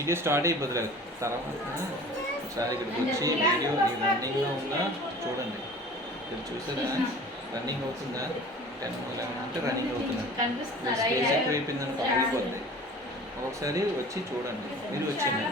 Video start అయిపోతుంది తర్వాత ఒకసారి ఇక్కడికి వచ్చి వీడియో రన్నింగ్లో ఉందా చూడండి. ఇక్కడ చూసారా రన్నింగ్ అవుతుందా? 10 11 అంటే రన్నింగ్ అవుతుంది. స్పేస్ ఎక్కువ అయిపోయిందని పగిలిపోతుంది. ఒకసారి వచ్చి చూడండి. మీరు వచ్చింది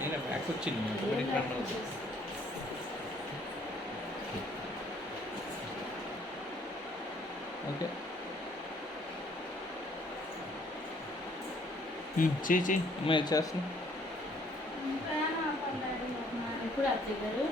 నేను బ్యాక్ వచ్చింది ఆటోమేటిక్ రన్ అవుతుంది. ఓకే చెయ్యి అమ్మాయి చేస్తున్నా. ఇప్పుడు అత్తయ్య గారు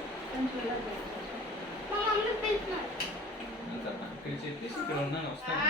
ఇక్కడ ఉన్నాను వస్తాను.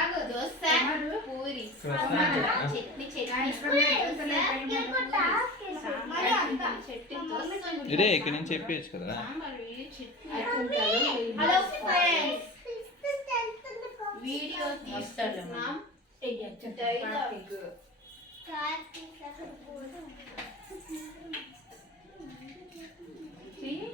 ఇదే ఇక్కడ నుంచి చెప్పేయచ్చు కదా. వీడియో తీస్తున్నాం.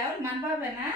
ఎవరు మన బాబేనా?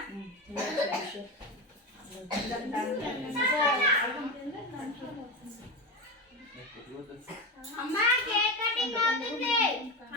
అమ్మా కేక్ కటింగ్ అవుతుంది.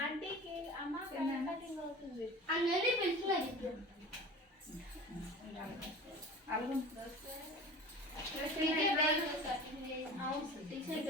ఆంటీ కేక్ అమ్మా కేక్ కటింగ్ అవుతుంది. అన్నది పిలుచులేదు ఇప్పుడు. అల్లం టీచర్ బేగ్ కటింగ్ చేయి. అవును టీచర్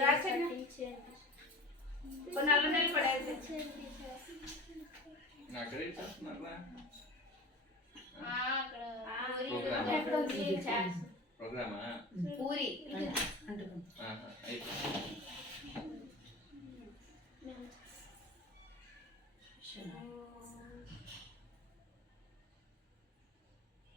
టీచర్. కొన్ని అల్లం నెల పడేది. నాకరే చేస్తున్నారా? అక్కడ ప్రోగ్రామా? పూరి అయిపోయింది.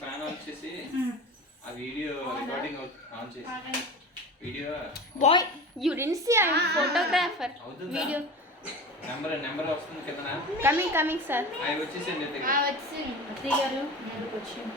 ఫ్యాన్ ఆన్ చేసి ఆ వీడియో రికార్డింగ్ ఆన్ చేసి video boy you didn't see I am photographer video number వస్తుంది కదా. Coming sir. అవి వచ్చేసింది వచ్చింది అత్తయ్య గారు నేను వచ్చాను.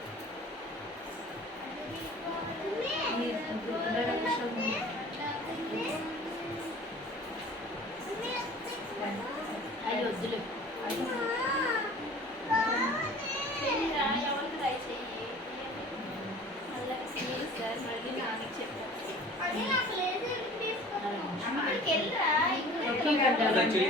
అయ్యి వద్దులే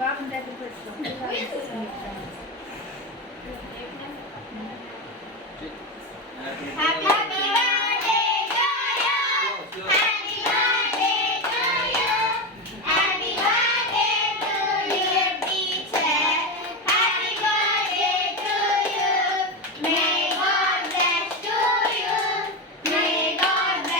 బాబు దగ్గర పెట్టుకో.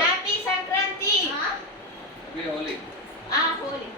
Happy Sankranti. Happy Holi. Holi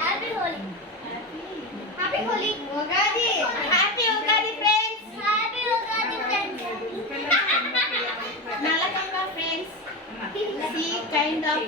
happy Holi happy Holi Ugadi happy Ugadi friends. Happy Ugadi friends. నల్లకంగా ఫ్రెండ్స్. సీ కైండ్ ఆఫ్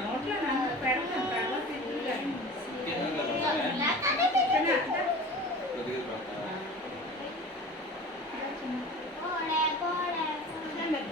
నోట్లో నన్ను పెడతాను తర్వాత ఇల్లు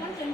కొంచెం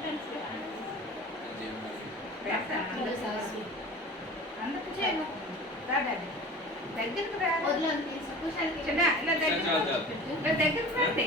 దగ్గరికి రా. వదలండి కూర్చోండి చిన్న ఇలా దగ్గరికి చాలు, చాలు. ఇలా దగ్గరికి రండి.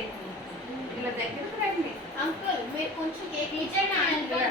ఇలా దగ్గరికి రండి. అంకుల్ మీరు కొంచెం కేక్ ఇచ్చేయండి అంకుల్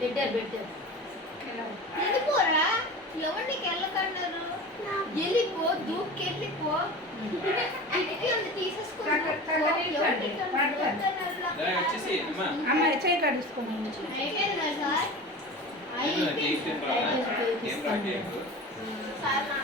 బెటర్ బెటర్ ఇలా వెళ్ళిపోరా ఎవరిని వెళ్ళకన్నారు వెళ్ళిపో దూకెళ్ళిపో ఇంటికి ఉంది తీసేసుకో వచ్చేసి అమ్మా అమ్మ చేయి కడుచుకోండి. అయిపోయిందా సార్ కేక్ తింటారా? ఏం రా కేక్? సార్ నా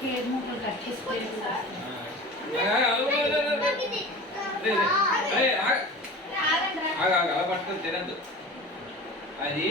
కేక్ ముక్కలు కట్ తీసుకోండి సార్ అలా పట్టుకొని తినద్దు అది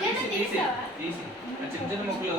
తీసి తీసి తీసి ఆ చిన్న చిన్న ముక్కలు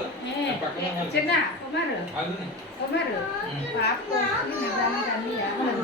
పక్కన చిన్న కుమారు ఆగుని. కుమారు పాప నిదానంగా అన్నీ మళ్ళీ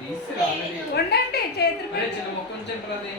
తీసి ఆల్రెడీ ఉండండి చేతులు అరే చిన్న ముక్క ఉంచండి అది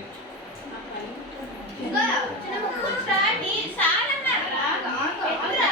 ఇంకా చిన్న ముక్కు స్టార్ట్ సార్ అన్నారా ఎట్లా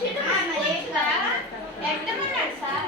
చిన్న ఏట్లా ఎట్టమన్నాడు సార్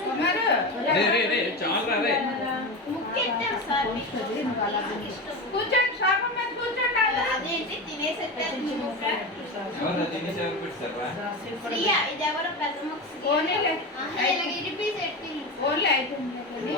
కుమారు రే రే రే చాలు రే ముక్కెట్టాడు సార్ కూర్చోండి శోభ మీద కూర్చోండి అదేంటి తినేసెట్టారు మీ ముక్క ఎవరు దీన్ని సేవ పెట్టారా ప్రియా ఇది ఎవరో పెద్ద ముక్క పోనీలే. ఇలా ఇరిపీస్ ఎట్టి ఓన్లీ అయిపోయింది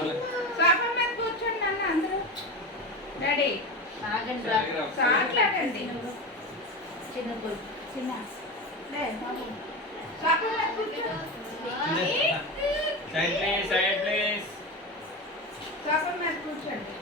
శోభ మీద కూర్చోండి అన్న అందరూ డాడీ ఆగండి రా సాట్లాడండి చిన్న కొడుకు చిన్న లే బాబు శోభ మీద కూర్చో సైడ్ ప్లీజ్ సైడ్ ప్లీజ్ శోభ మీద కూర్చోండి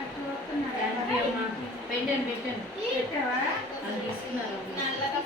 అటు వస్తున్నాడు. పెట్టండి పెట్టండి పెట్టావా అని తీసుకున్నారు నల్లగా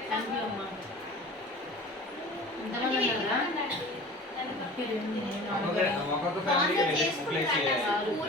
థ్యాంక్ యూ అమ్మా ఎంతమంది ఉన్నారా ఒక్కొక్క family place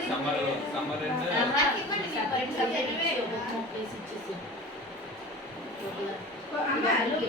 summer summer separate separate ఇచ్చి ఒక్కొక్క ప్లేస్ ఇచ్చేసి అమ్మ నువ్వు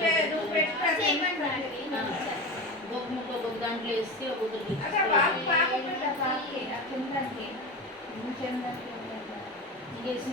పెట్టుకో ఒక్కొక్క ముక్క ఒక్కొక్క దాంట్లో వేసి ఒక్కొక్కరికి అదే బాబు బాబు పెట్ట బాబుకి ఆ కిందకి కిందకి ఇంకేసి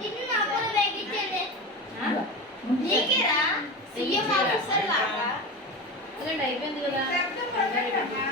ఇన్ని నా కూడా వేగించండి నీకేరా సీఎం ఆఫీసర్ లాగా అదండి అయిపోయింది కదా శబ్దం పడకమ్మా.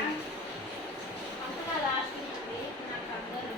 అంతా లాస్ట్ నుంచి నాకు అందరూ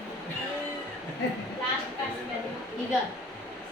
లాస్ట్ పర్సన్ ఇక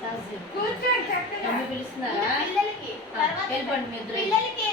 సాసి కూర్చోండి చక్కగా మమ్మీ పిలుస్తున్నారా పిల్లలకి తర్వాత వెళ్ళిపోండి మీ ఇద్దరు పిల్లలకి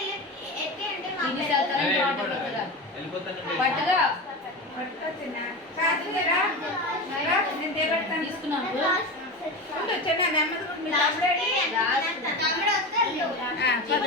ఎట్టి అంటే మా ఇది పిల్లలు సరదా ఆర్డర్ పెట్టరా వెళ్ళిపోతాను పట్టుగా పట్టుకొచ్చిన సాధ్యరా నేను దేవడతాను తీసుకున్నాము ఉండు చిన్న నెమ్మదిగా మీ తమ్ముడు తమ్ముడు వస్తారు ఇవ్వ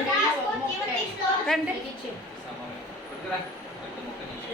తీసుకో ఇవ్వ తీసుకో రండి ఇచ్చి సమ్మర్ పట్టురా పెద్ద ముక్క నుంచి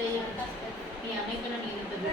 మీ అన్నయ్య కన్నా నీకు పెద్ద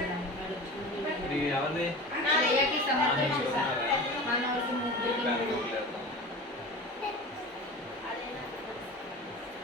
ఇది ఎవరిది శ్రేయకి సమర్థం మీకు చేశా ఉన్నారా? మన వాళ్ళకి ముగ్గురికి దానికి మూడు. వదిలేద్దాం.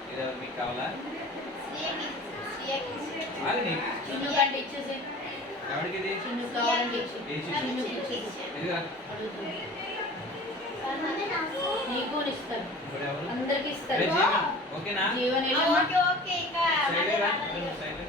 ఇది ఎవరు మీకు కావాలా అది నీకు చిన్ను కంటే ఇచ్చేసి ఎవరికి ఇది చిన్ను కావాలంటే ఇచ్చి ఏ చిన్ను? చిన్నుకి ఇచ్చేసి ఇదిగా అడుగుతుంది నీకు ఇస్తారు ఇప్పుడు ఎవరు అందరికి ఏ ఇస్తారు జీవన్ ఓకేనా జీవన్ ఓకే ఓకే ఇంకా సైడ్ రా సైడ్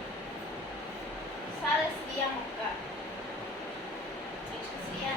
సరే శ్రీయా మొక్క నెక్స్ట్ శ్రీయా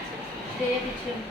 శ్రేయకి ఇచ్చాము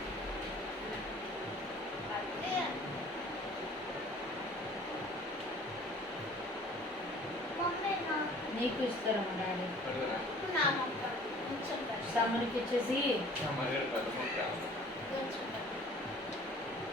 నీకు ఇస్తారమ్మ డాడీ పట్టుకురా నా మొక్క కొంచెం సమ్మర్కి ఇచ్చేసి సమ్మర్ గారు పెద్ద ముక్క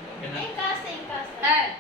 ఓకేనా ఇంకాస్త ఇంకాస్త ఏయ్,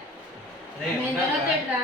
అదే మేము ఉన్నారా? తినొచ్చేట్రా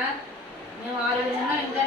మేము 6 ఉన్నాం ఇంకా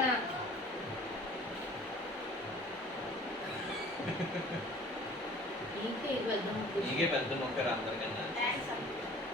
ఇంకే వెళ్దాం నీకే పెద్ద ముక్క రా అందరికన్నా థ్యాంక్స్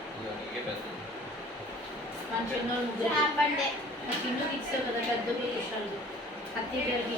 ఇదిగో నీకే పెద్ద మన చిన్నోళ్ళు ముగ్గురు చెప్పండి మా చిన్నుకి ఇస్తావు కదా పెద్ద విషయాలు అత్తయ్య గారికి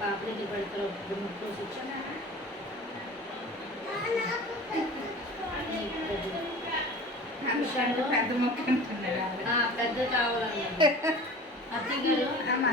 పాపలకి పెడతారు ఇప్పుడు ముక్కలు ఇచ్చాను అందుకని పెద్ద మొక్క అంటున్నాడు పెద్ద కావాలన్నారు అత్తయ్య గారు అమ్మ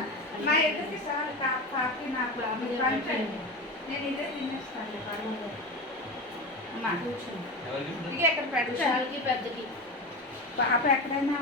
మా ఇద్దరికి సార్ కాఫీ నాకు పంచండి నేను ఇదే తినేస్తాను పర్వాలేదు అమ్మా కూర్చోండి ఎవరికి ఇప్పుడు? ఇక ఎక్కడ పెడతాను విశాల్కి పెద్దకి పాప ఎక్కడైనా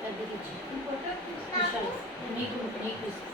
పెద్దకి ఇచ్చి విశాల్ నీకు నీకు ఇస్తా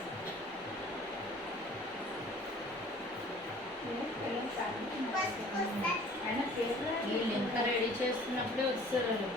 వీళ్ళు ఎంత రెడీ చేస్తున్నప్పుడే వస్తారు వాళ్ళు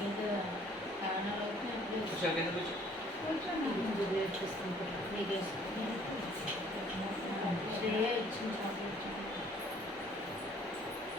ఇంకా చానల్ అవుతుంది అప్పుడు విశాఖ కింద కూర్చో. కూర్చోండి. వేట్ చేసుకుంటారు నీకేసుకుని శ్రేయ ఇచ్చింది చాక్లెట్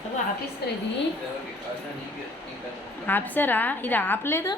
అబ్బా ఆఫీస్ కదా ఇది ఎవరికి? అరుణ నీకే, నీకు కాదు. ఆఫీసరా ఇది ఆపలేదు